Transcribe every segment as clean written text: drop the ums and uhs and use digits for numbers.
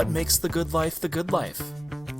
What makes the good life the good life?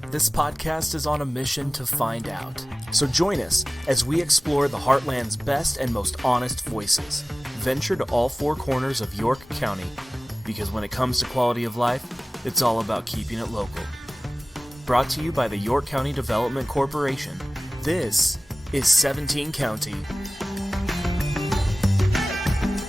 This podcast is on a mission to find out. So join us as we explore the Heartland's best and most honest voices. Venture to all four corners of York County, because when it comes to quality of life, it's all about keeping it local. Brought to you by the York County Development Corporation, this is 17 County.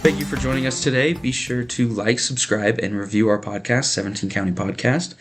Thank you for joining us today. Be sure to like, subscribe, and review our podcast, 17 County Podcast.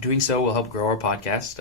Doing so will help grow our podcast,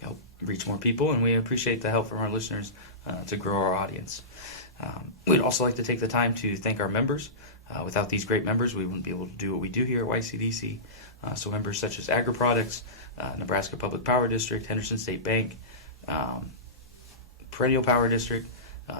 help reach more people, and we appreciate the help from our listeners to grow our audience. We'd also like to take the time to thank our members. Without these great members, we wouldn't be able to do what we do here at YCDC. So members such as Agri-Products, Nebraska Public Power District, Henderson State Bank, Perennial Power District,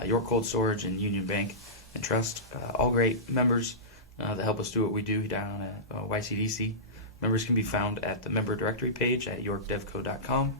York Cold Storage, and Union Bank and Trust, all great members that help us do what we do down at YCDC. Members can be found at the member directory page at yorkdevco.com.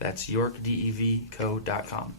That's yorkdevco.com.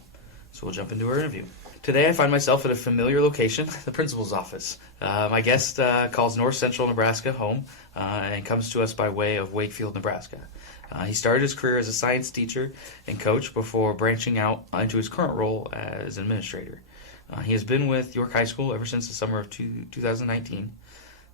So we'll jump into our interview. Today I find myself at a familiar location, the principal's office. My guest calls North Central Nebraska home and comes to us by way of Wakefield, Nebraska. He started his career as a science teacher and coach before branching out into his current role as an administrator. He has been with York High School ever since the summer of 2019.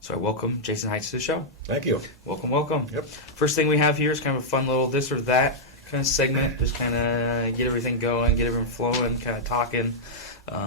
So I welcome Jason Heitz to the show. Thank you. Welcome. Yep. First thing we have here is kind of a fun little this or that kind of segment. Just kind of get everything going, get everything flowing, kind of talking.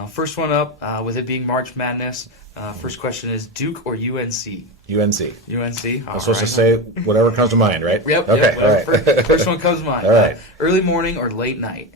First one up, with it being March Madness, first question is Duke or UNC? UNC. UNC. I'm supposed to say whatever comes to mind, right? Yep. Okay. Yep, all right. First one comes to mind. All right. Early morning or late night?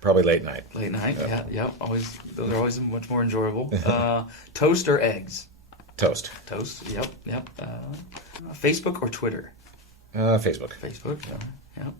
Probably late night. Late night. Yep. Always. Those are always much more enjoyable. Toast or eggs? Toast. Yep. Facebook or Twitter? Facebook. Yep.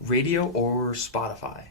Radio or Spotify?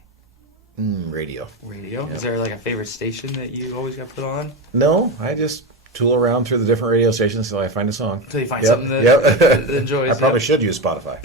Radio. Yep. Is there like a favorite station that you always got put on? No, I just tool around through the different radio stations until I find a song. Until you find something that enjoys. I probably should use Spotify.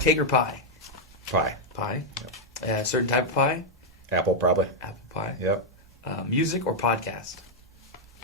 Cake or pie? Pie. Yep. Certain type of pie? Apple, probably. Apple pie. Yep. Music or podcast?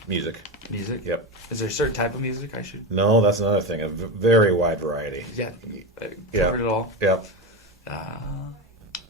Music. Yep. Is there a certain type of music I should? No, that's another thing. A very wide variety. Yeah. Covered it all. Yep.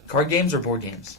Card games or board games?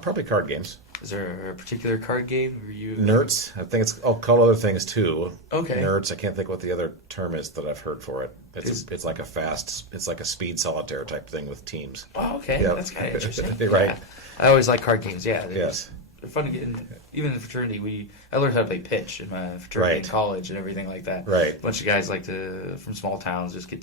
Probably card games. Is there a particular card game where you? Nerds. I think it's called other things too. Okay. Nerds. I can't think what the other term is that I've heard for it. It's like a speed solitaire type thing with teams. Oh, okay. Yep. That's kind of interesting. Right. Yeah. I always like card games. Yeah. Yes. They're fun to get in. Even in the fraternity, I learned how to play pitch in my fraternity in college and everything like that. Right. A bunch of guys from small towns just get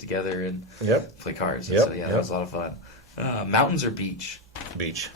together and play cards. Yep. So that was a lot of fun. Mountains or beach? Beach.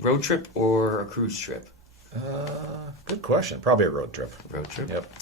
Road trip or a cruise trip? Good question. Probably a road trip. Road trip. Yep.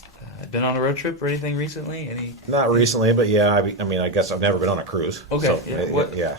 Been on a road trip or anything recently? Not recently, but yeah. I mean, I guess I've never been on a cruise. Okay. So, yeah.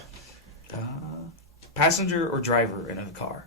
Passenger or driver in a car?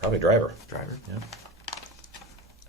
Probably driver.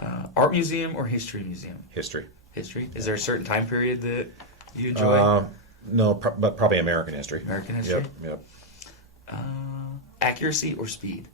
Yeah. Art museum or history museum? History. Is there a certain time period that you enjoy? No, but probably American history. American history. Yep. Accuracy or speed?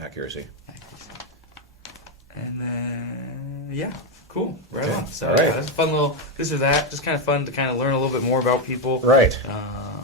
Accuracy. And then, cool. Right on. So, all right. that's a fun little this or that. Just kind of fun to kind of learn a little bit more about people. Right.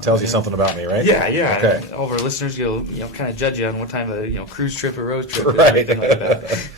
Tells you something about me, right? Yeah. Okay. All of our listeners, you'll kind of judge you on what time of cruise trip or road trip. Right. Like that.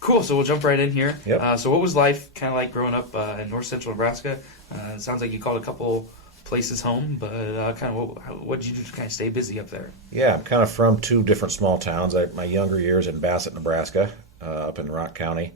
Cool. So we'll jump right in here. Yep. So what was life kind of like growing up in North Central Nebraska? It sounds like you called a couple places home, but kind of what did you do to kind of stay busy up there? Yeah, I'm kind of from two different small towns. My younger years in Bassett, Nebraska, up in Rock County.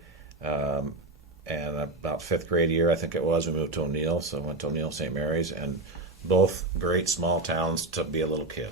And about fifth grade year, I think it was, we moved to O'Neill. So I went to O'Neill St. Mary's, and both great small towns to be a little kid,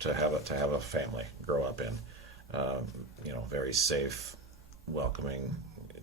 to have a family grow up in. Very safe, welcoming,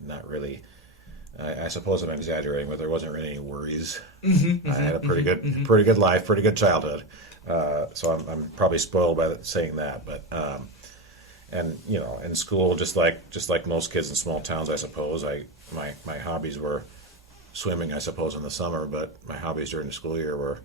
not really. I suppose I'm exaggerating, but there wasn't really any worries. I had a pretty good life, pretty good childhood. So I'm probably spoiled by saying that, but. And in school, just like most kids in small towns, I suppose, my hobbies were swimming, I suppose, in the summer. But my hobbies during the school year were,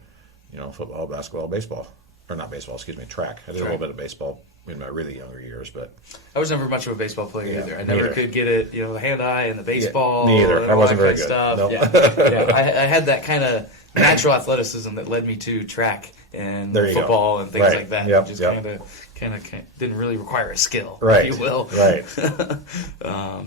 football, basketball, baseball, or not baseball, excuse me, track. I did a little bit of baseball in my really younger years. But I was never much of a baseball player Yeah, either. I me never either. could get it, the hand-eye and the baseball. me either. And I all wasn't that very kind of good. stuff. Nope. Yeah. I had that kind of natural athleticism that led me to track and There you go. football and things Right. like that. Yep, Just yep. kind of didn't really require a skill, Right. if you will. Right.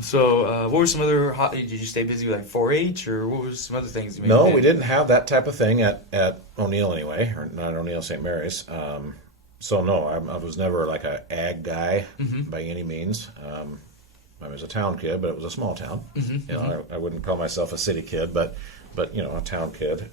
So what were some other did you stay busy with like 4-H or what was some other things you maybe No, did? we didn't have that type of thing at O'Neill anyway, or not O'Neill St. Mary's. So no, I was never like a ag guy by any means. I was a town kid, but it was a small town. I wouldn't call myself a city kid, but a town kid.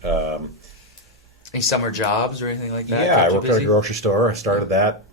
Any summer jobs or anything like that? Yeah, I kept you worked at a busy? grocery store. I started that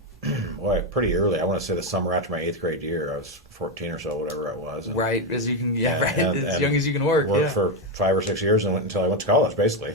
pretty early. I want to say the summer after my 8th grade year. I was 14 or so, whatever it was. And, Right, as you can, and- right, and- as and young as you can work. Worked Yeah. for 5 or 6 years and went until I went to college, basically.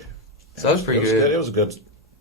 So that was pretty it was good. It was a good,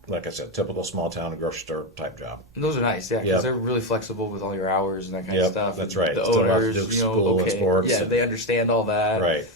like I said, typical small town grocery store type job. Those are nice, yeah, because Yep. they're really flexible with all your hours and that kind of Yep, stuff. that's And right. The Still have to owners, do school and okay, sports yeah, and- they understand all that. Right.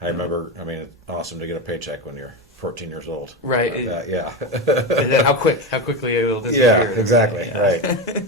I remember. I mean, it's awesome to get a paycheck when you're 14 years old. Right. Yeah. And then how quickly it will disappear. Yeah. Exactly. Yeah. Right.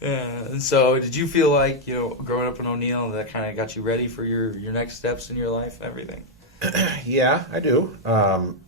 And so, did you feel like growing up in O'Neill that kind of got you ready for your next steps in your life and everything? Yeah, I do. I'm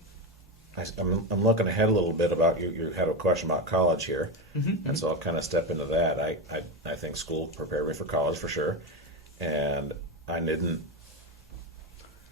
looking ahead a little bit about you. You had a question about college here, and so I'll kind of step into that. I think school prepared me for college for sure, and I didn't.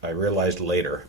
I realized later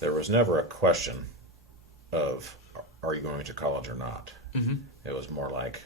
there was never a question of are you going to college or not. It was more like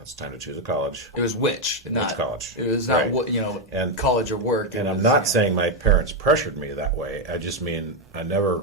it's time to choose a college. It was which, not college. It was not Right. what And- college or work. And I'm not saying my parents pressured me that way. I just mean I never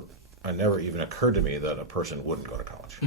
even occurred to me that a person wouldn't go to college.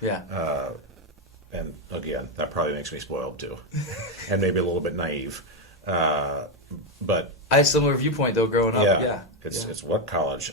Yeah. And again, that probably makes me spoiled too, and maybe a little bit naive. But I had a similar viewpoint though growing up. Yeah. it's what college.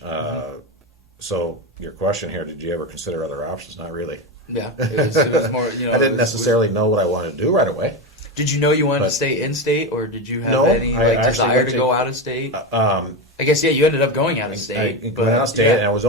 So your question here: did you ever consider other options? Not really. Yeah. It was more. I didn't necessarily know what I wanted to do right away. Did you know you wanted to But- stay in state, or did you have No, any I actually desire went to to- go out of state? I I guess you ended up going out of state. went but, out of state, yeah. and it's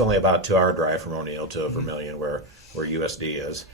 only about a 2-hour drive from O'Neill to Vermilion, where USD is.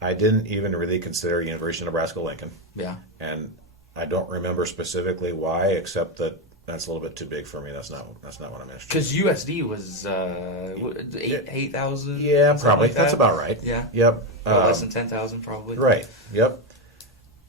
I didn't even really consider University of Nebraska Lincoln, Yeah. and I don't remember specifically why, except that that's a little bit too big for me. That's not what I'm interested in. Because USD was 8,000. Yeah, something probably. like That's that? about right. Yeah. Yep. Less than 10,000 probably. Right. Yep.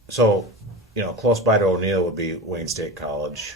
So, close by to O'Neill would be Wayne State College.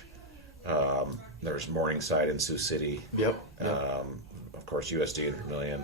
There's Morningside in Sioux City. Yep. Of course, USD in Vermilion.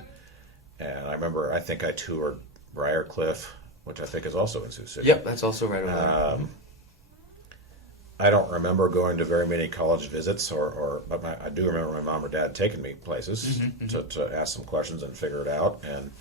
And I think I toured Briarcliff, which I think is also in Sioux City. Yep, that's also right over there. I don't remember going to very many college visits, but I do remember my mom or dad taking me places to ask some questions and figure it out. And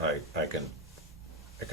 I can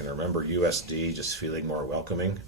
remember USD just feeling more welcoming,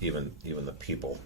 even the people,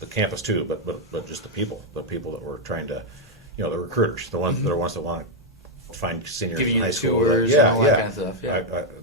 the campus too, but just the people that were trying to, the recruiters, the ones that want to find seniors Giving in you high the school. tours and all that kind of stuff. Yeah.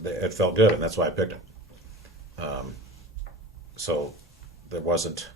It felt good, and that's why I picked it. So there wasn't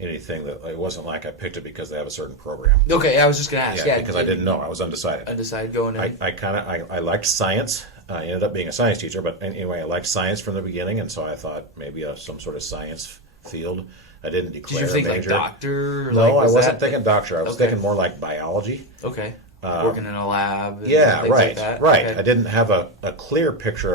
anything it wasn't like I picked it because they have a certain program. Okay, I was just going to ask. Yeah, because I didn't know. I was undecided. Undecided going in. I liked science. I ended up being a science teacher, but anyway, I liked science from the beginning, and so I thought maybe some sort of science field. I didn't declare Did you think a major. like doctor? Or No, like, I was wasn't that- thinking doctor. I was Okay. thinking more like biology. Okay. Working in a lab. And Yeah, things right, like that. right. Okay. I didn't have a clear picture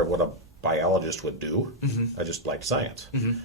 of what a biologist would do. I just liked science. And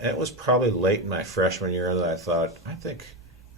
it was probably late in my freshman year that I thought, I think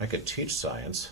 I could teach science.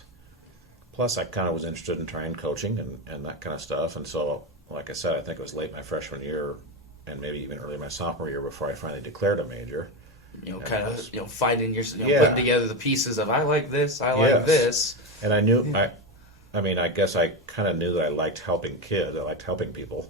Plus, I kind of was interested in trying coaching and that kind of stuff. And so, like I said, I think it was late my freshman year and maybe even early my sophomore year before I finally declared a major. Kind of, finding your, Yeah. putting together the pieces of I like this, I like Yes. this. And I knew, I guess I kind of knew that I liked helping kids. I liked helping people.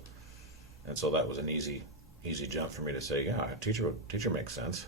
And so that was an easy jump for me to say, yeah, teacher makes sense.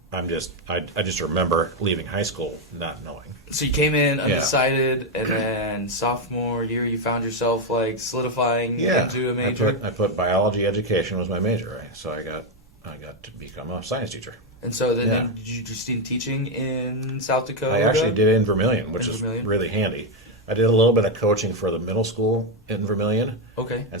I just remember leaving high school not knowing. So you came in undecided, and then sophomore year you found yourself like solidifying into a major. I put biology education was my major, right? So I got to become a science teacher. And so then, Yeah. did you just do teaching in South Dakota? I actually did it in Vermilion, which is Vermilion? really handy. I did a little bit of coaching for the middle school in Vermilion, Okay. and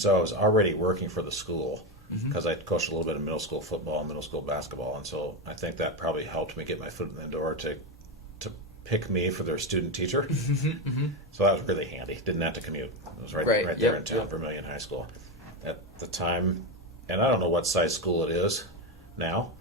so I was already working for the school. because I coached a little bit of middle school football and middle school basketball, and so I think that probably helped me get my foot in the door to pick me for their student teacher. So that was really handy. Didn't have to commute. It was right there in town, Vermillion High School. At the time, and I don't know what size school it is now,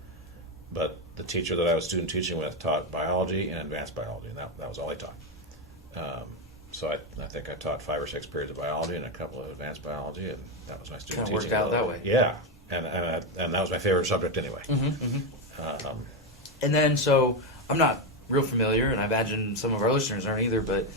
but the teacher that I was student teaching with taught biology and advanced biology, and that was all he taught. So I think I taught 5 or 6 periods of biology and a couple of advanced biology, and that was my student teaching. Kind of worked out that way. Yeah, and that was my favorite subject anyway. And then, so I'm not real familiar, and I imagine some of our listeners aren't either, but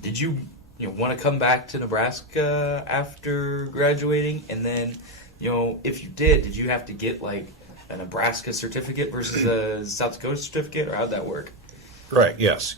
did you want to come back to Nebraska after graduating? And then, if you did you have to get like a Nebraska certificate versus a South Dakota certificate, or how'd that work? Right, yes.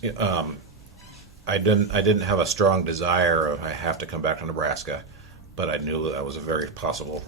I didn't have a strong desire of I have to come back to Nebraska, but I knew that was a very possible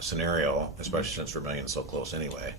scenario, especially since Vermillion's so close anyway.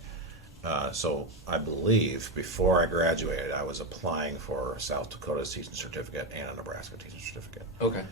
So I believe before I graduated, I was applying for South Dakota's teaching certificate and a Nebraska teaching certificate. Okay.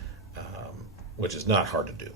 Which is not hard to do.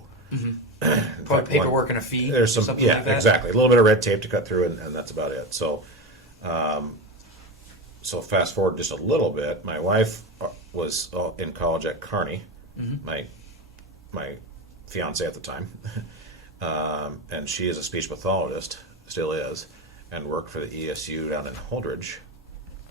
Probably paperwork and a fee. There's some, something yeah, like that. exactly. A little bit of red tape to cut through, and that's about it. So, so fast forward just a little bit. My wife was in college at Kearney, my fiance at the time, and she is a speech pathologist, still is, and worked for the ESU down in Holdridge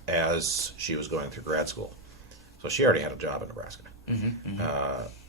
as she was going through grad school. So she already had a job in Nebraska.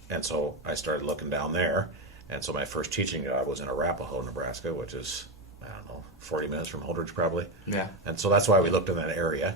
And so I started looking down there. And so my first teaching job was in Arapahoe, Nebraska, which is, 40 minutes from Holdridge probably. Yeah. And so that's why we looked in that area.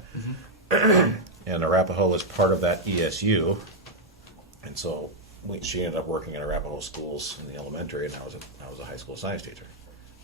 And Arapahoe was part of that ESU. And so she ended up working in Arapahoe schools in the elementary, and I was a high school science teacher.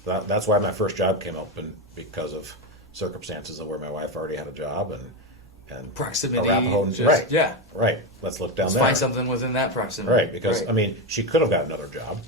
That's why my first job came open, because of circumstances of where my wife already had a job and proximity. Arapahoe, just, right? Yeah. Right. Let's look down Let's there. find something within that proximity. Right, because she could have got another job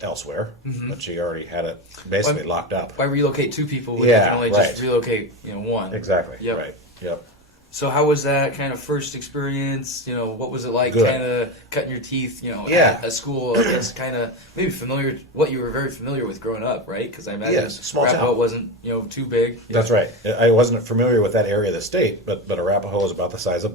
elsewhere, but she already had it basically locked up. Why relocate 2 people when you can only just relocate, 1? Exactly. Yep. Right. Yep. So how was that kind of first experience? What was it like kind of cutting your teeth, at a school, I guess, kind of maybe familiar, what you were very familiar with growing up, right? Because I imagine small Arapahoe town. wasn't, too big. That's right. I wasn't familiar with that area of the state, but Arapahoe is about the size of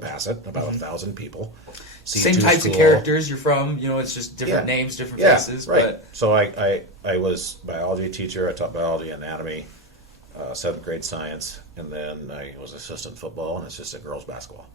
Bassett, about 1,000 people. Same types of characters you're from, it's just different names, different faces. Right. But So I was biology teacher. I taught biology, anatomy, 7th grade science, and then I was assistant football and assistant girls basketball.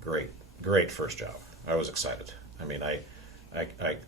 Great first job. I was excited. I mean,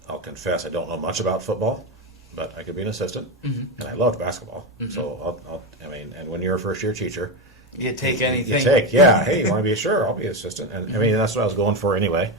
I'll confess I don't know much about football, but I could be an assistant, and I loved basketball. So and when you're a first year teacher, you take anything. Hey, you want to be sure? I'll be assistant, and that's what I was going for anyway.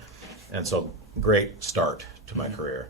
And so great start to my career.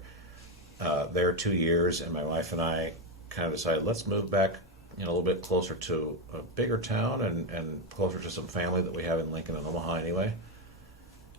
There 2 years, and my wife and I kind of decided let's move back a little bit closer to a bigger town and closer to some family that we have in Lincoln and Omaha anyway.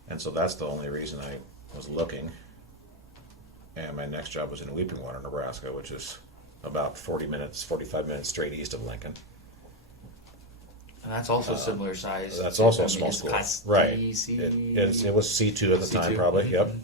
And so that's the only reason I was looking. And my next job was in Weeping Water, Nebraska, which is about 45 minutes straight east of Lincoln. And that's also similar size. That's also a small school. Class right. D, C. It was C2 at the time, probably. Yep.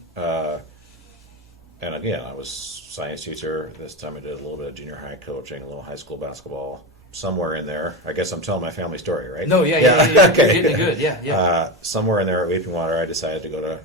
And again, I was science teacher. This time I did a little bit of junior high coaching, a little high school basketball, somewhere in there. I guess I'm telling my family story, right? No, yeah. Okay. You're getting it good, yeah. Somewhere in there at Weeping Water, I decided to go to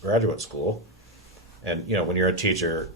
graduate school. And, when you're a teacher,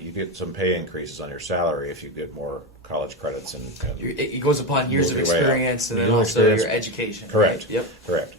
you get some pay increases on your salary if you get more college credits. And it goes upon years of experience and then also your education. Correct. Right? Yep. Correct.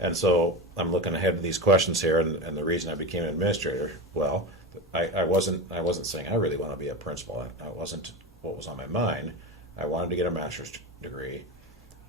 And so I'm looking ahead to these questions here, and the reason I became an administrator, well, I wasn't saying I really want to be a principal. I wasn't what was on my mind. I wanted to get a master's degree,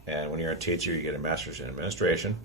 and when you're a teacher, you get a master's in administration,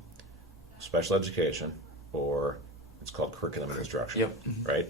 special education, or it's called curriculum and instruction. Yep. Right.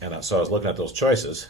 And so I was looking at those choices,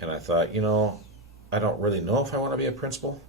and I thought, I don't really know if I want to be a principal,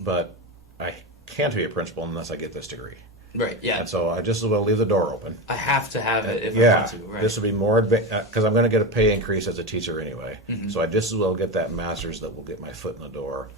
but I can't be a principal unless I get this degree. Right, yeah. And so I just as well leave the door open. I have to have it if I want to, right? This will be more because I'm going to get a pay increase as a teacher anyway. So I just as well get that master's that will get my foot in the door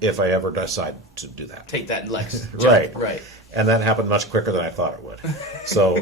if I ever decide to do that. Take that next Right. Right. And that happened much quicker than I thought it would. So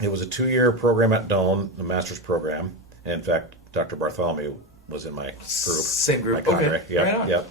it was a 2-year program at Dauel, the master's program. And in fact, Dr. Bartholomew was in my group. Same group. My cadre. Okay. Yep, Right on. yep.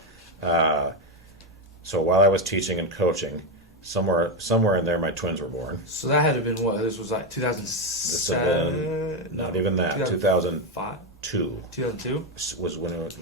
So while I was teaching and coaching, somewhere in there, my twins were born. So that had to have been what? This was like This had 2007? been, not even that, 2005? 2002. 2002? Was when it was,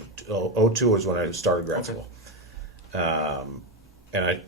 02 was when I started grad Okay. school. And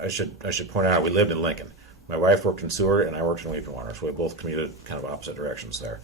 I should point out, we lived in Lincoln. My wife worked in Seward, and I worked in Weeping Water, so we both commuted kind of opposite directions there.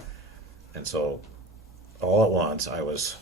And so, all at once, I was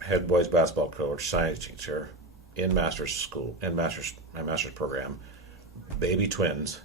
head boys basketball coach, science teacher, in master's school, my master's program, baby twins,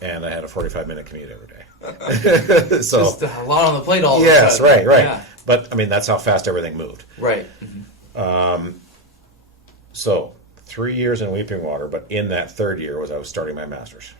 and I had a 45-minute commute every day. So Just a lot on the plate all yes, of a sudden. right. Yeah. But I mean, that's how fast everything moved. Right. So 3 years in Weeping Water, but in that third year I was starting my master's.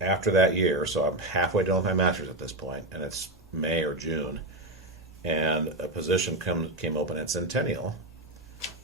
After that year, so I'm halfway done with my master's at this point, and it's May or June, and a position came open at Centennial,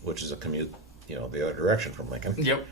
which is a commute, the other direction from Lincoln, Yep.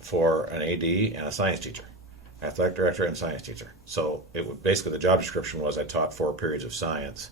for an AD and a science teacher, athletic director and science teacher. So basically the job description was I taught 4 periods of science,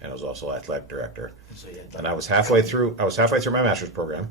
and I was also athletic director. So yeah, And I was halfway through my master's program.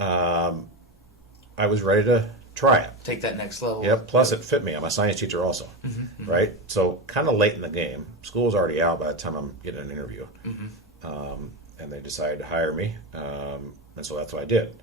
I was ready to try it. take that next level. Yep. Plus, it fit me. I'm a science teacher also, right? So, kind of late in the game. School was already out by the time I'm getting an interview, and they decided to hire me, and so that's what I did.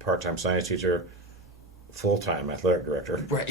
Part-time science teacher, full-time athletic director, Right.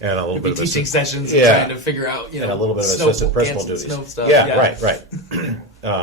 and a little Be bit of teaching sessions, yeah. trying to figure out, and a little bit of snow assistant principal pants and duties. Snow stuff. Yeah, right.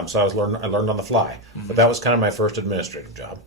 So I learned on the fly, but that was kind of my first administrative job.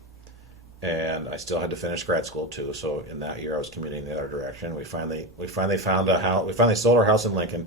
And I still had to finish grad school too. So in that year, I was commuting the other direction. We finally found a house. We finally sold our house in Lincoln,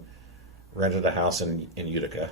rented a house in Utica,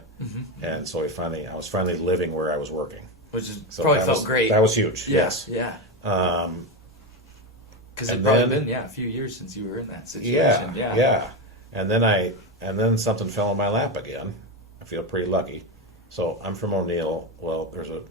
and so I was finally living where I was working. Which is So probably that felt was, great. That was huge. Yeah, Yes. yeah. Because and it's probably then- been a few years since you were in that Yeah. situation. Yeah. And then something fell in my lap again. I feel pretty lucky. So I'm from O'Neill. Well, there's a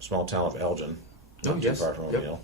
small town of Elgin, not too far from O'Neill,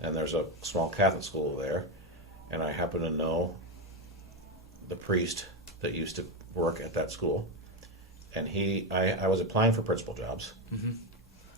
and there's a small Catholic school there, and I happen to know the priest that used to work at that school, and I was applying for principal jobs,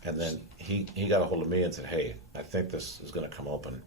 and then he got a hold of me and said, "Hey, I think this is going to come open.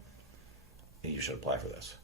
You should apply for this."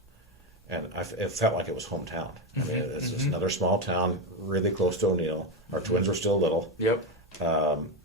And it felt like it was hometown. I mean, it's just another small town, really close to O'Neill. Our twins were still little. Yep.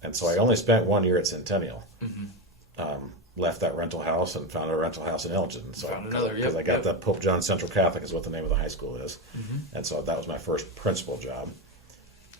And so I only spent 1 year at Centennial. Left that rental house and found a rental house in Elgin. So Found another, because I got the Pope John Central Catholic is what the name of the high school is, and so that was my first principal job.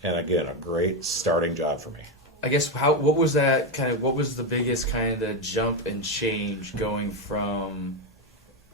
And again, a great starting job for me. I guess what was that kind of? What was the biggest kind of jump and change going from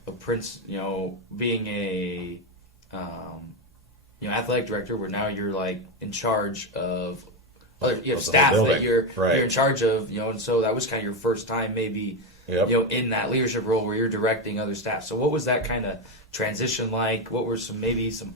a being a athletic director, where now you're like in charge of other you have Of the staff whole that building. Right. you're in charge of, and so that was kind of your first time maybe Yep. in that leadership role where you're directing other staff. So what was that kind of transition like? What were some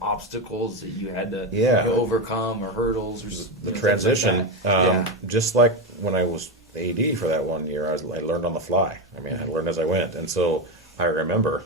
obstacles that you had to overcome or hurdles or The things transition, like that? just like when I was AD for that 1 year, I learned on the fly. I mean, I learned as I went. And so I remember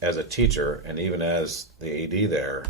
as a teacher and even as the AD there,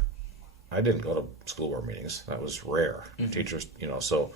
I didn't go to school board meetings. That was rare. Teachers, so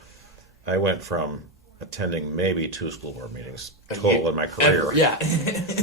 I went from attending maybe 2 school board meetings total in my career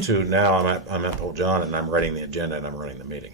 to now I'm at Pope John and I'm writing the agenda and I'm running the meeting.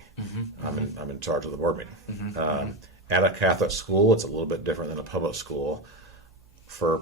I'm in charge of the board meeting. At a Catholic school, it's a little bit different than a public school. For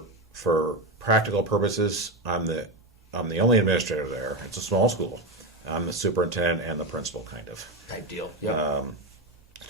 practical purposes, I'm the only administrator there. It's a small school. I'm the superintendent and the principal, kind of Type deal. Yep.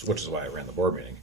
which is why I ran the board meeting.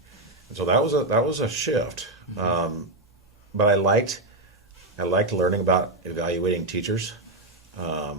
And so that was a shift. But I liked learning about evaluating teachers. I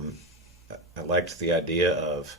liked the idea of,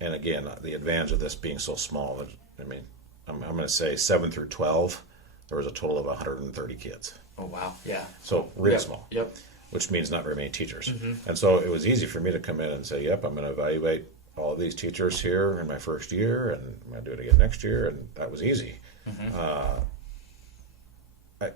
and again, the advantage of this being so small. I mean, I'm going to say 7 through 12, there was a total of 130 kids. Oh wow! Yeah. So really small. Yep. Which means not very many teachers. And so it was easy for me to come in and say, yep, I'm going to evaluate all of these teachers here in my first year, and I'm going to do it again next year, and that was easy.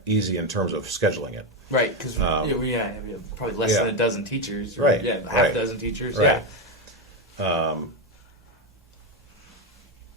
Easy in terms of scheduling it. Right, because we have probably less than a dozen teachers. Right. Yeah, half dozen teachers. Right. Yeah.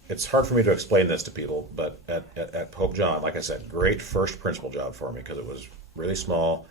it's hard for me to explain this to people, but at Pope John, like I said, great first principal job for me because it was really small.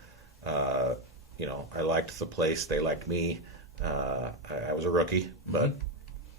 I liked the place. They liked me. I was a rookie, but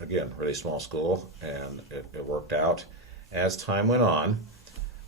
again, really small school, and it worked out. As time went on,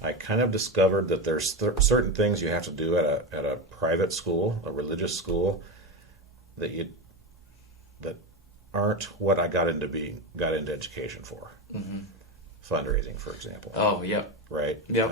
I kind of discovered that there's certain things you have to do at a private school, a religious school, that aren't what I got into education for. Fundraising, for example. Oh, yep. Right. Yep.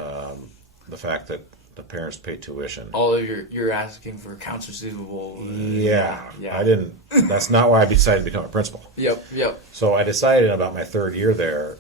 The fact that the parents pay tuition. All of you're asking for accounts receivable. Yeah. I didn't. That's not why I decided to become a principal. Yep. So I decided in about my third year there,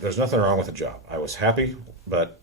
there's nothing wrong with the job. I was happy, but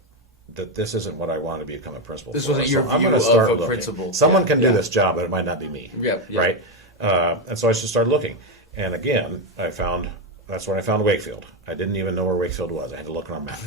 that this isn't what I want to become a principal. This for. wasn't your so I'm view gonna start of a looking. principal. Someone can do this job, but it might not be me. Yep. Right. And so I just started looking, and again, that's when I found Wakefield. I didn't even know where Wakefield was. I had to look on a map.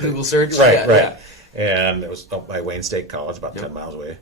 Google search. Right. Yeah. And it was up by Wayne State College, about 10 miles away.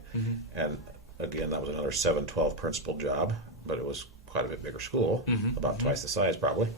And again, that was another 7-12 principal job, but it was quite a bit bigger school, about twice the size probably.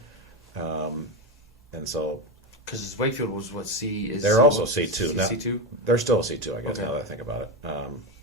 And so, because Wakefield was what C is. They're also C2. C2. They're still a C2, I guess. Okay. Now that I think about it.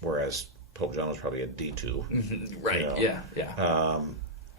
Whereas Pope John was probably a D2. Right. Yeah.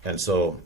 And so,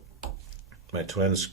my twins,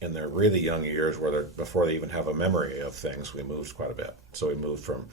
in their really young years, before they even have a memory of things, we moved quite a bit. So we moved from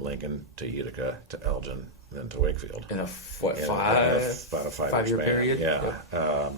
Lincoln to Utica to Elgin, then to Wakefield. In About a 5 year span. period. Yeah.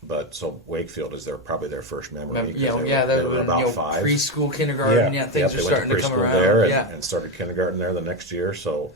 But so Wakefield is probably their first memory. They were about 5. Preschool, kindergarten. Yeah, things are starting to come around. There and started kindergarten there the next year. So.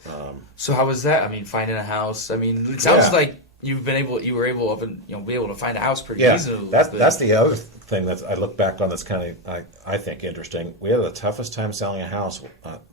So how was that? I mean, finding a house. I mean, it sounds like you were able to find a house pretty easily. That's the other thing that I look back on that's kind of I think interesting. We had the toughest time selling a house,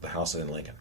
the house in Lincoln.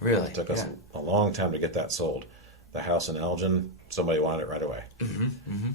Really? It took us a long time to get that sold. The house in Elgin, somebody wanted it right away.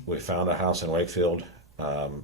We found a house in Wakefield, kind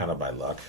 of by luck,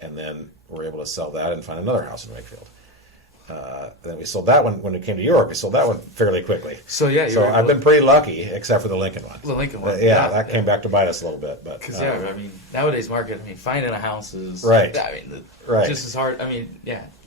and then we're able to sell that and find another house in Wakefield. Then we sold that one when it came to York. We sold that one fairly quickly. So I've been pretty lucky, except for the Lincoln one. The Lincoln one, that came back to bite us a little bit, but because I mean, nowadays market, finding a house is right. I mean, right. just as hard. I mean,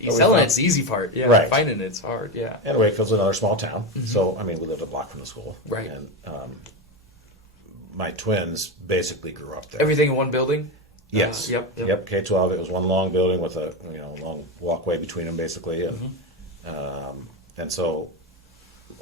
selling it's the easy part. Yeah, right. Finding it's hard. Yeah. And Wakefield's another small town, so I mean, we lived a block from the school. Right. And my twins basically grew up there. Everything in one building. Yes. Yep. K-12. It was one long building with a long walkway between them, basically, and so,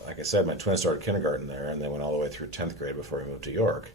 like I said, my twins started kindergarten there, and they went all the way through 10th grade before we moved to York,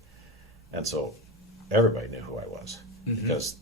and so everybody knew who I was because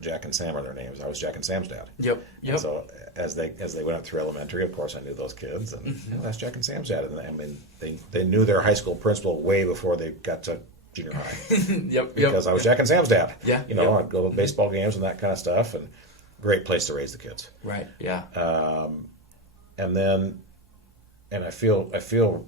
Jack and Sam are their names. I was Jack and Sam's dad. Yep. And so as they went up through elementary, of course, I knew those kids, and that's Jack and Sam's dad. And I mean, they knew their high school principal way before they got to junior high. Because I was Jack and Sam's dad. Yeah. I'd go to baseball games and that kind of stuff, and great place to raise the kids. Right. Yeah. And I feel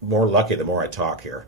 more lucky the more I talk here,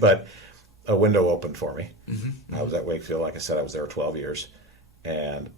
but a window opened for me. I was at Wakefield, like I said, I was there 12 years, and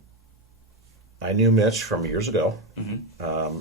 I knew Mitch from years ago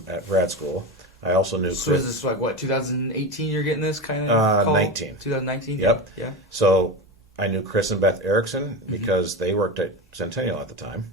at grad school. I also knew. So is this like what 2018? You're getting this kind of call? 19. 2019. Yep. Yeah. So I knew Chris and Beth Erickson because they worked at Centennial at the time.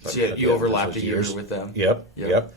So you overlapped a year with them. Yep.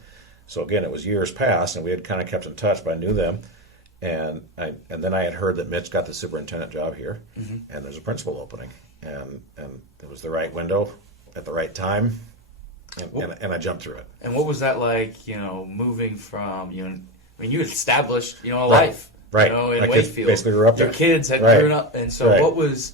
So again, it was years past, and we had kind of kept in touch, but I knew them. And then I had heard that Mitch got the superintendent job here, and there's a principal opening, and it was the right window at the right time, and I jumped through it. And what was that like? Moving from I mean, you had established a life, right? In My Wakefield, kids basically grew up there. Your kids had grown up, and so what was?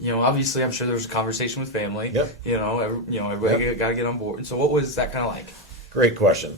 Obviously, I'm sure there was a conversation with family. Yep. Everybody got to get on board. And so, what was that kind of like? Great question.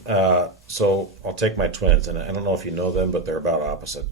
So I'll take my twins, and I don't know if you know them, but they're about opposite.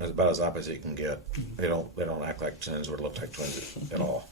It's about as opposite you can get. They don't act like twins or look like twins at all.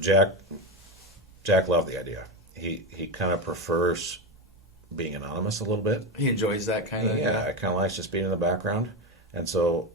Jack loved the idea. He kind of prefers being anonymous a little bit. He enjoys that kind of. Yeah, kind of likes just being in the background, and so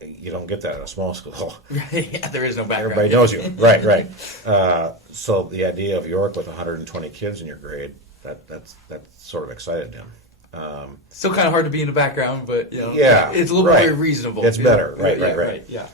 you don't get that at a small school. Yeah, there is no background. Everybody knows you. Right. So the idea of York with 120 kids in your grade. That sort of excited him. Still kind of hard to be in the background, but it's a little bit more reasonable. It's better, right. Yeah.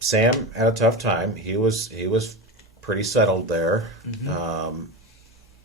Sam had a tough time. He was pretty settled there,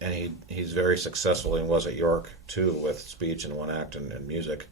and he's very successful and was at York too with speech and one act and music.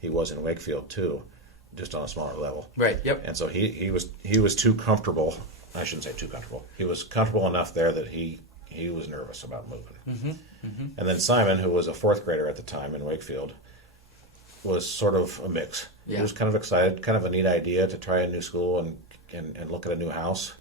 He was in Wakefield too, just on a smaller level. Right. Yep. And so he was too comfortable. I shouldn't say too comfortable. He was comfortable enough there that he was nervous about moving. And then Simon, who was a fourth grader at the time in Wakefield, was sort of a mix. Yeah. He was kind of excited, kind of a neat idea to try a new school and look at a new house,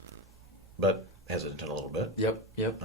but hesitant a little bit. Yep.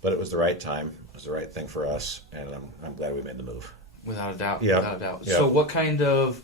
But it was the right time. It was the right thing for us, and I'm glad we made the move. Without a doubt. Yeah. Without a doubt. Yeah. So, what kind of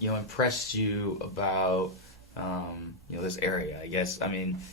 impressed you about this area? I guess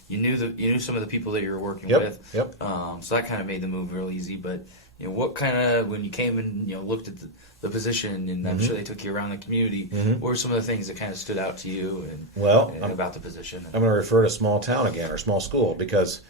you knew some of the people that you were working with. Yep. So that kind of made the move real easy. But what kind of, when you came and looked at the position, and I'm sure they took you around the community. What were some of the things that kind of stood out to you and about the position? I'm going to refer to small town again, or small school, because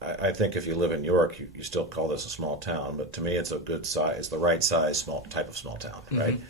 I think if you live in York, you still call this a small town, but to me it's a good size, it's the right size type of small town, right?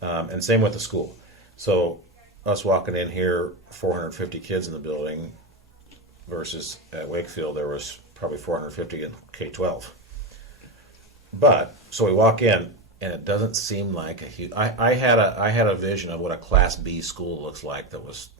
And same with the school. So us walking in here, 450 kids in the building, versus at Wakefield there was probably 450 in K-12. But so we walk in, and it doesn't seem like a huge. I had a vision of what a Class B school looks like that was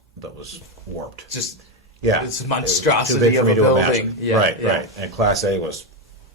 warped. Just It's a monstrosity of a building. Yeah, right. And Class A was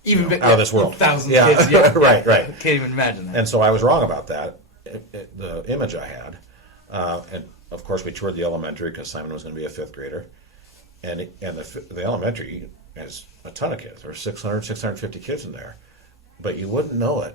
even out of this world. Thousands of kids. Yeah, right. Can't even imagine that. And so I was wrong about that. The image I had, and of course we toured the elementary because Simon was going to be a fifth grader, and the elementary has a ton of kids. There were 650 kids in there, but you wouldn't know it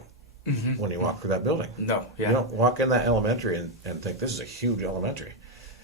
when you walk through that building. No, yeah. You don't walk in that elementary and think this is a huge elementary.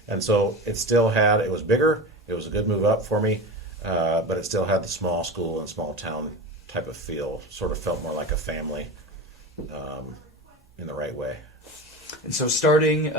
And so it was bigger. It was a good move up for me, but it still had the small school and small town type of feel. Sort of felt more like a family in the right way. And so starting,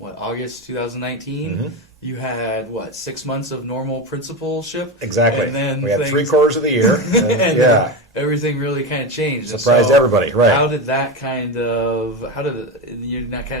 August 2019, you had, 6 months of normal principalship? Exactly. And then we had 3/4 of the year. And everything really kind of changed. Surprised everybody, right. How did you kind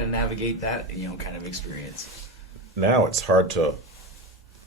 of navigate that, kind of experience? Now it's hard to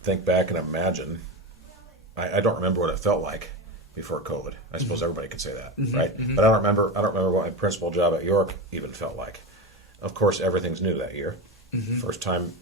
think back and imagine. I don't remember what it felt like before COVID. I suppose everybody could say that, right? But I don't remember what my principal job at York even felt like. Of course, everything's new that year. First time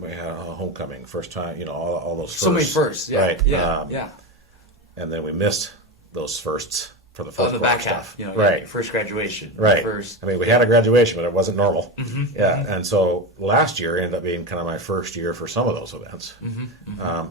we had a homecoming. First time, all those firsts. So many firsts, yeah. Right. Yeah. And then we missed those firsts for the first the back stuff. half, right. Your first graduation. Right. We had a graduation, but it wasn't normal. Yeah. And so last year ended up being kind of my first year for some of those events.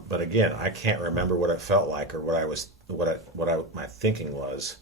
But again, I can't remember what it felt like or what my thinking was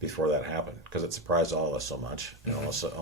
before that happened, because it surprised all of us so much.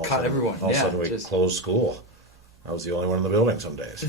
Caught everyone. All of a sudden we closed school. I was the only one in the building some days.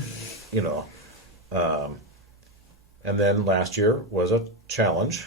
And then last year was a challenge.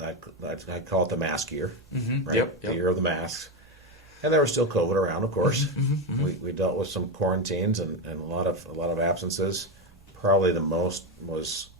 I call it the mask year, right? Yep. The year of the masks. And there was still COVID around, of course. We dealt with some quarantines and a lot of absences. Probably the most was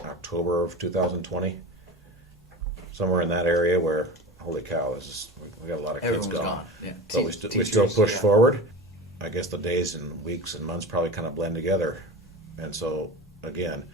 October of 2020, somewhere in that area where, holy cow, we got a lot of kids gone. Yeah. But we still pushed forward. I guess the days and weeks and months probably kind of blend together. And so, again,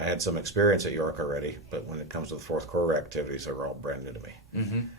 I had some experience at York already, but when it comes to the fourth quarter activities, they were all brand new to me.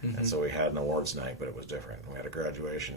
And so we had an awards night, but it was different. We had a graduation,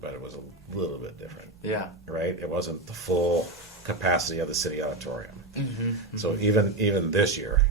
but it was a little bit different. Yeah. Right? It wasn't the full capacity of the city auditorium. So even this year,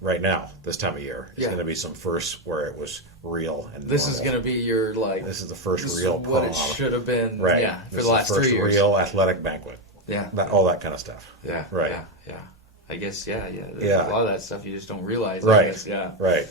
right now, this time of year, is going to be some firsts where it was real and this normal. is going to be your, this is the first real what prom. it should have been, right. for the last 3 years. This is the first real athletic banquet. Yeah. All that kind of stuff. Yeah. Right. Yeah. I guess, yeah. Yeah. A lot of that stuff you just don't realize, Right. I guess, yeah. Right.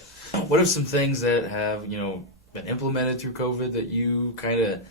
What are some things that have, been implemented through COVID that you kind of,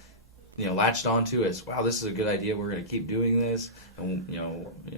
latched onto as, wow, this is a good idea, we're going to keep doing this? And,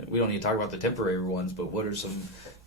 we don't need to talk about the temporary ones, but what are some,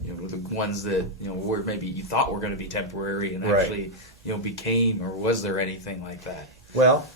the ones that, where maybe you thought were going to be temporary and actually, became, or was there anything like that? Well,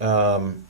on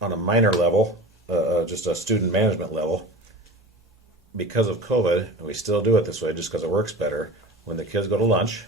a minor level, just a student management level, because of COVID, and we still do it this way just because it works better, when the kids go to lunch,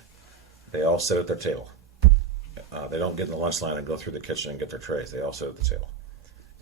they all sit at their table. They don't get in the lunch line and go through the kitchen and get their trays. They all sit at the table.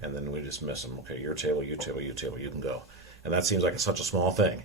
and then we just miss them. Okay, your table, you can go. And that seems like it's such a small thing,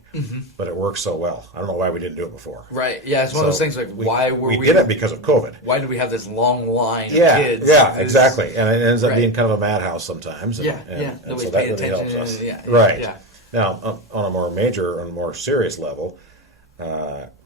but it works so well. I don't know why we didn't do it before. Right. Yeah, it's one of those things like, why were we... We did it because of COVID. Why did we have this long line of Yeah, kids? yeah, exactly. And it ends up Right. being kind of a madhouse sometimes. And, and Nobody's so that paying really helps attention. us. Yeah, right. Yeah. Now, on a more major, on a more serious level,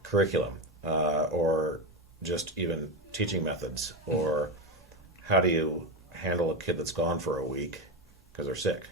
curriculum, or just even teaching methods, or how do you handle a kid that's gone for a week because they're sick?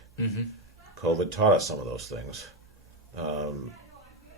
COVID taught us some of those things.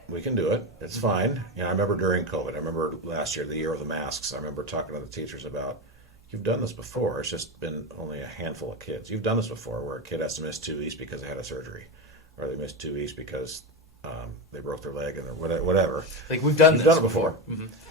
We can do it. It's fine. I remember during COVID, I remember last year, the year of the masks, I remember talking to the teachers about, you've done this before. It's just been only a handful of kids. You've done this before where a kid has to miss 2 weeks because they had a surgery, or they missed 2 weeks because they broke their leg or whatever. Like, we've done this done it before.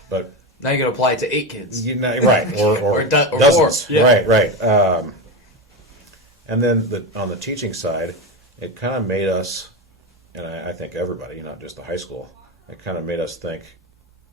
But now you got to apply it to 8 kids. Right. Or more. dozens. Yeah. Right. And then on the teaching side, it kind of made us, and I think everybody, not just the high school, it kind of made us think,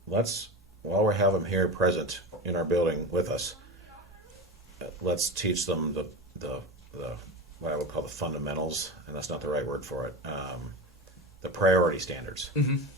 while we have them here present in our building with us, let's teach them the what I would call the fundamentals, and that's not the right word for it, the priority standards.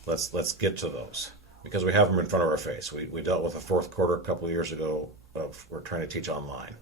Let's get to those, because we have them in front of our face. We dealt with a fourth quarter a couple of years ago of we're trying to teach online,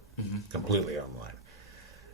completely online.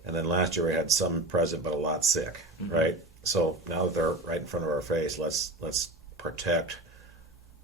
And then last year we had some present, but a lot sick, right? So now that they're right in front of our face, let's protect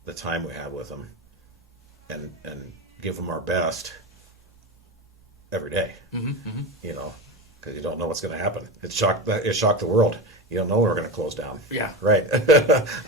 the time we have with them, and give them our best every day. Because you don't know what's going to happen. It shocked the world. You don't know when we're going to close down. Yeah. Right.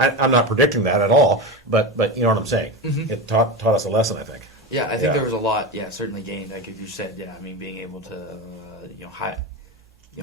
I'm not predicting that at all, but you know what I'm saying. It taught us a lesson, I think. Yeah, I think there was a lot. Yeah, certainly gained. Like you said, I mean, being able to,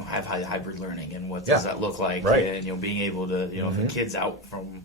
have hybrid learning, and what does that look like, right. And being able to, if a kid's out from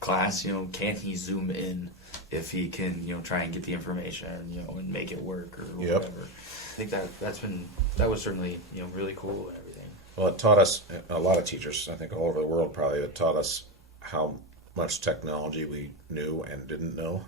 class, can he zoom in if he can, try and get the information, and make it work or whatever. I think that was certainly, really cool and everything. Well, it taught us, a lot of teachers, I think all over the world probably, it taught us how much technology we knew and didn't know.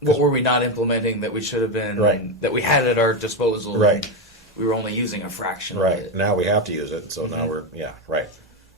What were we not implementing that we should have been, that we had at our disposal? Right. We were only using a fraction of Right. it. Now we have to use it, so now we're, right.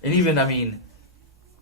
And even,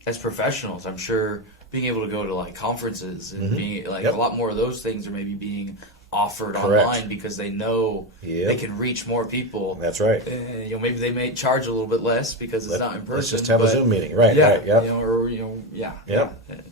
as professionals, I'm sure being able to go to, like, conferences and being, like, a lot more of those things are maybe being offered online because they know they can reach more people. That's right. Maybe they may charge a little bit less because it's not in person. Let's just have a Zoom meeting. Right, yeah, right, yep.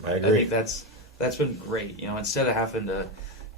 I agree. think that's been great. Instead of having to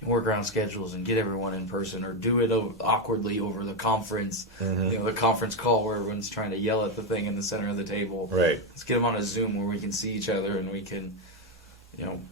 work around schedules and get everyone in person, or do it awkwardly over the conference, the conference call where everyone's trying to yell at the thing in the center of the table. Right. Let's get them on a Zoom where we can see each other and we can,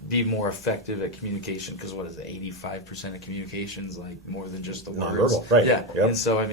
be more effective at communication. Because what is it, 85% of communications, like, more than just the words. Nonverbal, right. Yeah. Yep. And so,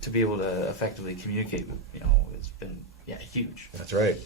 to be able to effectively communicate, it's been huge. That's right.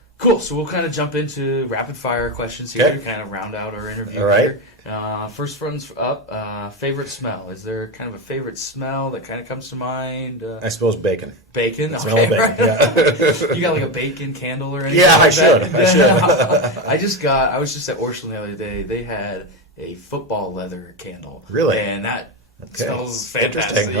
Cool. So we'll kind of jump into rapid fire questions here to kind of round out our interview. All right. Here. First one's up. Favorite smell. Is there kind of a favorite smell that kind of comes to mind? I suppose bacon. Bacon? The Okay, smell of bacon, right. You got like a bacon candle or anything? Yeah, like I should. that? I was just at Orscheln the other day. They had a football leather candle. Really? And that smells fantastic. Interesting.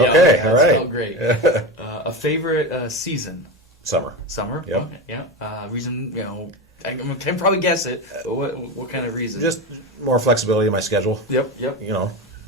Okay, all right. It smelled great. A favorite season. Summer. Summer? Yep. Okay, yeah. Reason, I can probably guess it, but what kind of reason? Just more flexibility in my schedule. Yep.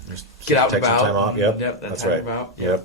Just Get out take and about. some time off. Yep. That's right. About. Yep.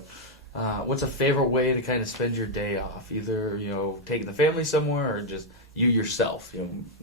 What's a favorite way to kind of spend your day off? Either, taking the family somewhere, or just you yourself.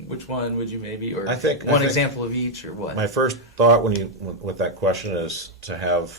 Which one would you maybe, or I think example of each, or what? My first thought with that question is to have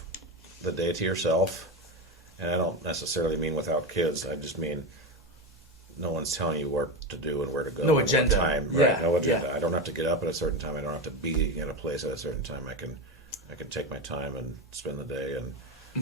the day to yourself. And I don't necessarily mean without kids. I just mean no one's telling you what to do and where to go. No and agenda. What time. Yeah, Right. No agenda. yeah. I don't have to get up at a certain time. I don't have to be at a place at a certain time. I can take my time and spend the day and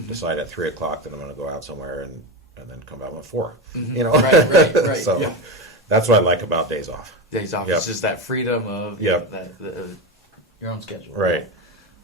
decide at 3:00 that I'm going to go out somewhere and then come back at 4. Right. So that's what I like about days off. Days off. Yep. It's just that freedom of your own schedule. Right.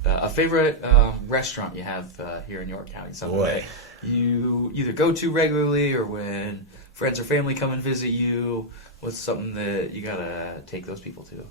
A favorite restaurant you have here in York County? Something that you either go to regularly, or when friends or family come and visit you, what's something that you gotta take those people to?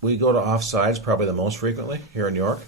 We go to Offsides probably the most frequently here in York.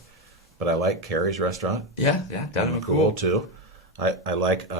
but I like Carrie's restaurant. Yeah, down in Cool McCool. too. I like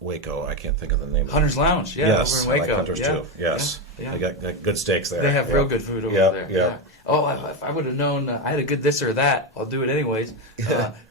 Waco. I can't think of the name. Hunter's Lounge. Yeah, Yes, over in I Waco. like Hunter's too. Yes, Yeah. they got good steaks there. They have Yeah. real good food over Yeah, there. yeah. Oh, if I would have known I had a good this or that, I'll do it anyways.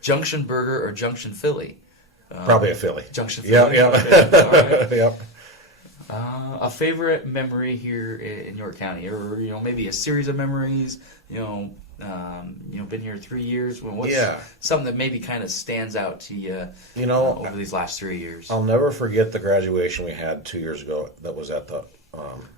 Junction Burger or Junction Philly? Probably a Philly. Junction Yeah, Philly. yeah, Okay. All right. yep. A favorite memory here in York County, or maybe a series of memories. Been here 3 years. What's something that maybe kind of stands out to you? Over these last 3 years. I'll never forget the graduation we had 2 years ago. That was at the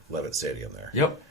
Levitt Stadium there. Yep.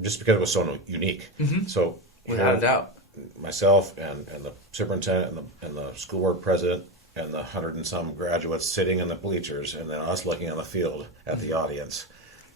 Just because it was so unique. Mm-hmm. So Without a doubt. myself and the superintendent and the school board president and the 100 and some graduates sitting in the bleachers, and then us looking on the field at the audience.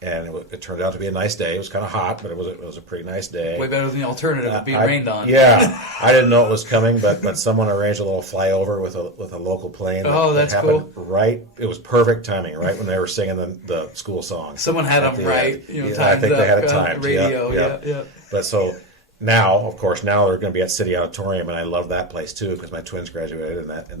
And it turned out to be a nice day. It was kind of hot, but it was a pretty nice day. Way better than the alternative of being rained on. Yeah, I didn't know it was coming, but someone arranged a little flyover with a local plane. That's happened cool. Right, it was perfect timing. Right when they were singing the school song. Someone had them right. I think they had it timed. Radio. Yeah. But so now, of course, now they're going to be at City Auditorium, and I love that place too because my twins graduated in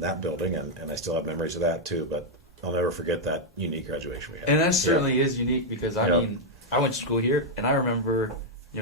that building, and I still have memories of that too. But I'll never forget that unique graduation we had. And that certainly is unique because I mean, I went to school here, and I remember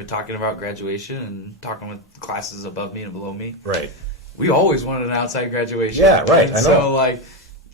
talking about graduation and talking with classes above me and below me. Right. We always wanted an outside graduation. Yeah, right. And I know. So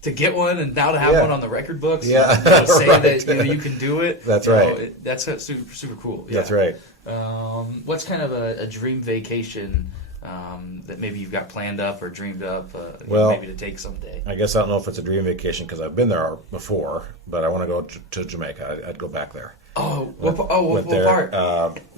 to get one and now to have one on the record books. Yeah. Say right. that you can do it. That's right. That's super super cool. Yeah. That's right. What's kind of a dream vacation that maybe you've got planned up or dreamed up, maybe to take someday? I guess I don't know if it's a dream vacation because I've been there before, but I want to go to Jamaica. I'd go back there. What part?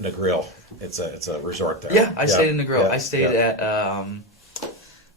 Negril. It's a resort there. Yeah, I stayed in Negril. Yeah, I stayed at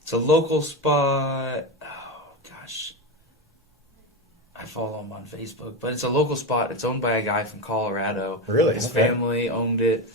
it's a local spot. Oh gosh, I follow him on Facebook, but it's a local spot. It's owned by a guy from Colorado. Really? His Okay. family owned it.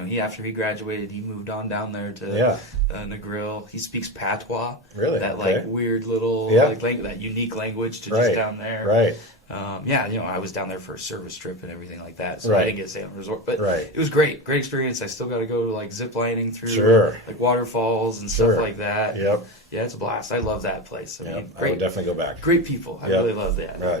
After he graduated, he moved on down there to Negril. He speaks patois. Really? That Okay. weird little that unique language to Right. just down there. Right. I was down there for a service trip and everything like that, so Right. I didn't get to stay on the resort. But Right. it was great experience. I still got to go zip lining through Sure. waterfalls and Sure. stuff like that. Yep. Yeah, it's a blast. I love that place. Yep. I would Great, definitely go back. great people. I Yep. really love that Right.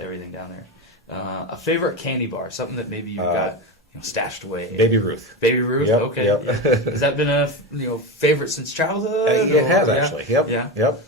everything down there. A favorite candy bar, something that maybe you've got stashed away. Baby Ruth. Baby Ruth. Yep, Okay. yep. Yeah. Has that been a favorite since childhood? It has or- actually. Yep. Yeah. Yep.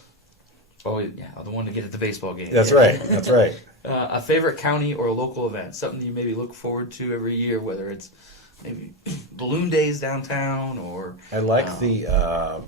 Oh yeah, the one to get at the baseball game. That's Yeah. right. That's right. A favorite county or local event, something you maybe look forward to every year, whether it's maybe balloon days downtown or. I like the.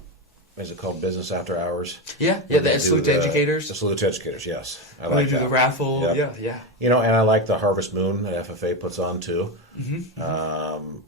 Is it called Business After Hours? Yeah, Where the they salute do to educators. The salute to educators. Yes, I When like they do that. the raffle. Yep. Yeah. And I like the Harvest Moon that FFA puts on too. Mm-hmm. I'm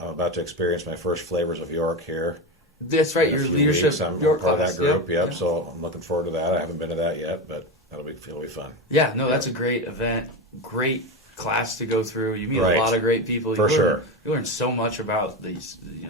about to experience my first flavors of York here. That's right. in a Your few leadership, weeks. I'm your part class. of that group. Yep. Yep. So I'm looking forward to that. I haven't been to that yet, but it'll be fun. Yeah, no, that's a great event. Great class to go through. You meet Right. a lot of great people. For sure. You learn so much about the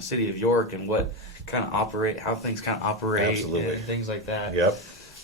city of York and what kind of how things kind of operate, Absolutely. and things like that. Yep.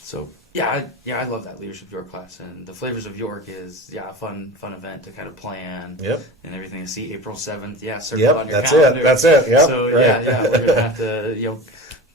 So I love that leadership York class, and the Flavors of York is a fun event to kind of plan. Yep. And everything to see April 7th. Yeah, circle Yep. on your That's calendar. it. That's it. Yep. So right. we're gonna have to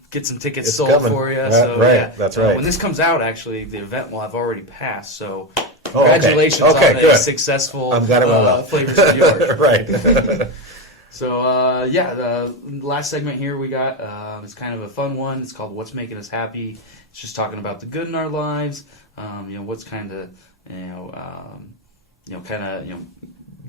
get some tickets It's sold coming. for you. Right, So right. yeah, That's right. when this comes out, actually, the event will have already passed. So Oh, okay. congratulations Okay, on a good. successful I'm glad it went well. Flavors of York. right. So the last segment here we got it's kind of a fun one. It's called "What's Making Us Happy." It's just talking about the good in our lives. What's kind of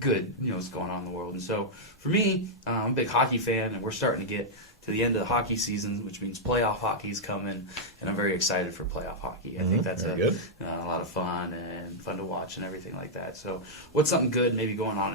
good what's going on in the world. And so for me, I'm a big hockey fan, and we're starting to get to the end of the hockey season, which means playoff hockey's coming, and I'm very excited for playoff hockey. I think that's Very good. a lot of fun and fun to watch and everything like that. So what's something good maybe going on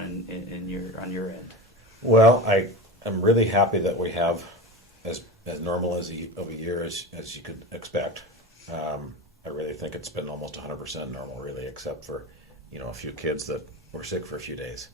on your end? Well, I'm really happy that we have as normal of a year as you could expect. I really think it's been almost 100% normal, really, except for a few kids that were sick for a few days.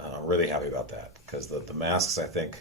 I'm really happy about that because the masks, I think,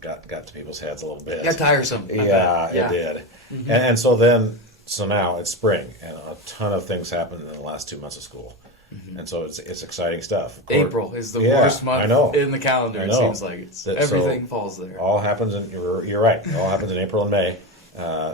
got to people's heads a little bit. Got tiresome. Yeah, it did. Mm-hmm. And so now it's spring, and a ton of things happened in the last 2 months of school. And so it's exciting stuff. April is the worst month in the calendar. It seems like everything falls there. All happens you're right. It all happens in April and May.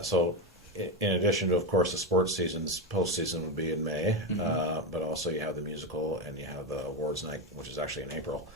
So in addition to, of course, the sports seasons, postseason would be in May, but also you have the musical and you have the awards night, which is actually in April.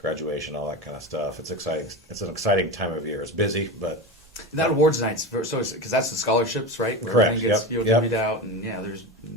Graduation, all that kind of stuff. It's exciting. It's an exciting time of year. It's busy, but that awards night's because that's the scholarships, right? Where correct. Everything gets divvied out, and there's a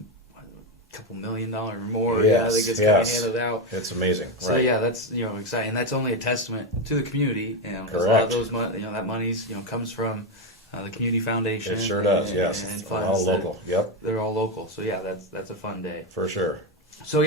couple $1 million or more. That gets kind of handed out. It's amazing. So right. that's exciting. And that's only a testament to the community. Correct. A lot of those that money's comes from the community foundation. It sure does. Yes, and it's all local. They're all local. So that's a fun day for sure. So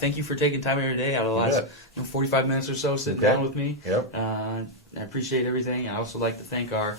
thank you for taking time of your day out of the last 45 minutes or so sitting down with me. I appreciate everything. I also like to thank our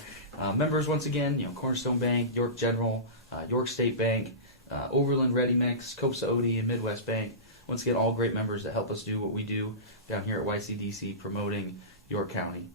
members once again. Cornerstone Bank, York General, York State Bank, Overland Ready Mix, Copa Odie, and Midwest Bank. Once again, all great members that help us do what we do down here at YCDC, promoting York County.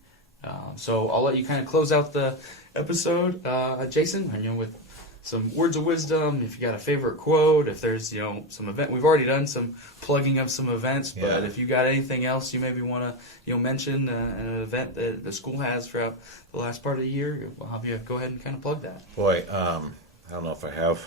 So I'll let you kind of close out the episode, Jason. With some words of wisdom, if you got a favorite quote, if there's some event, we've already done some plugging of some events, but if you got anything else you maybe want to mention, an event that the school has throughout the last part of the year, we'll have you go ahead and kind of plug that. Boy, I don't know if I have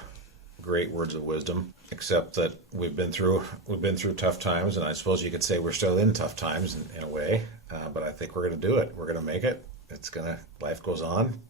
great words of wisdom, except that we've been through tough times, and I suppose you could say we're still in tough times in a way, but I think we're going to do it. We're going to make it. Life goes on.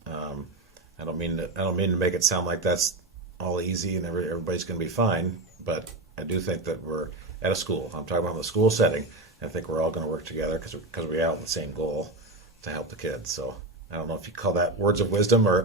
I don't mean to make it sound like that's all easy and everybody's going to be fine, but I do think that we're at a school. I'm talking about the school setting. I think we're all going to work together because we have the same goal to help the kids. So I don't know if you call that words of wisdom or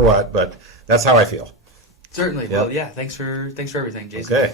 what, but that's how I feel. Certainly. Yep. Well, thanks for everything, Jason. Okay.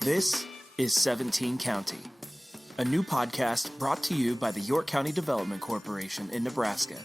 This is 17 County, a new podcast brought to you by the York County Development Corporation in Nebraska.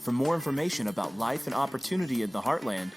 For more information about life and opportunity in the Heartland,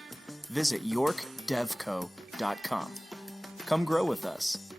visit yorkdevco.com. Come grow with us.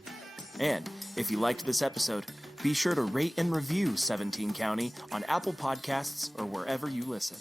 And if you liked this episode, be sure to rate and review 17 County on Apple Podcasts or wherever you listen.